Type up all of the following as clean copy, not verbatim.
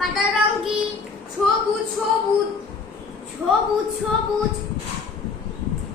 পাতার রং কি? সবুজ সবুজ সবুজ সবুজ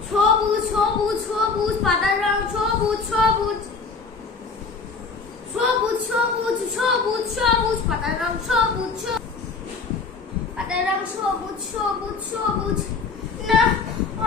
সবুজ সবুজ সবুজ পাতার রং সবুজ সবুজ সবুজ সবুজ সবুজ সবুজ পাতার রং সবুজ পাতার রং সবুজ সবুজ সবুজ। না,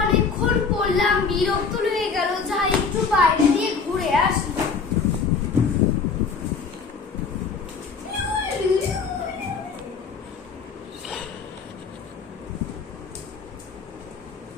অনেকক্ষণ পড়লাম, বিরক্ত হয়ে গেল, যাই একটু বাইরে দিয়ে ঘুরে আসি।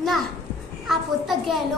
না, আপদটা গেল।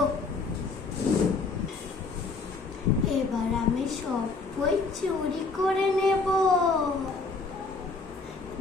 এবার আমি সব বই চুরি করে নেব।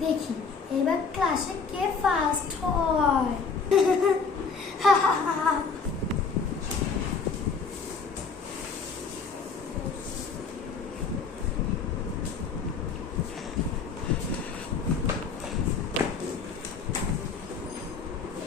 দেখি এবার ক্লাসে কে ফার্স্ট হয়।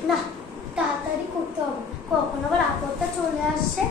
না, তাড়াতাড়ি করতে হবে, কখন আবার আপদটা চলে আসছে।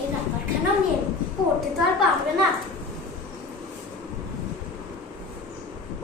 এই নাম্বারখানাও নিয়ে পড়তে তো আর পারবে না।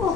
ও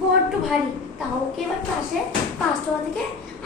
বড্ড ভারী, তাও ওকে এবার ক্লাসে ফার্স্ট হওয়া থেকে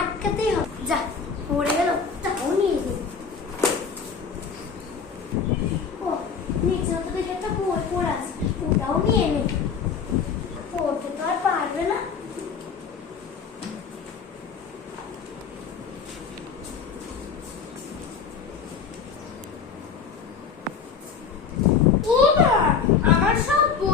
আটকাতেই হবে। যা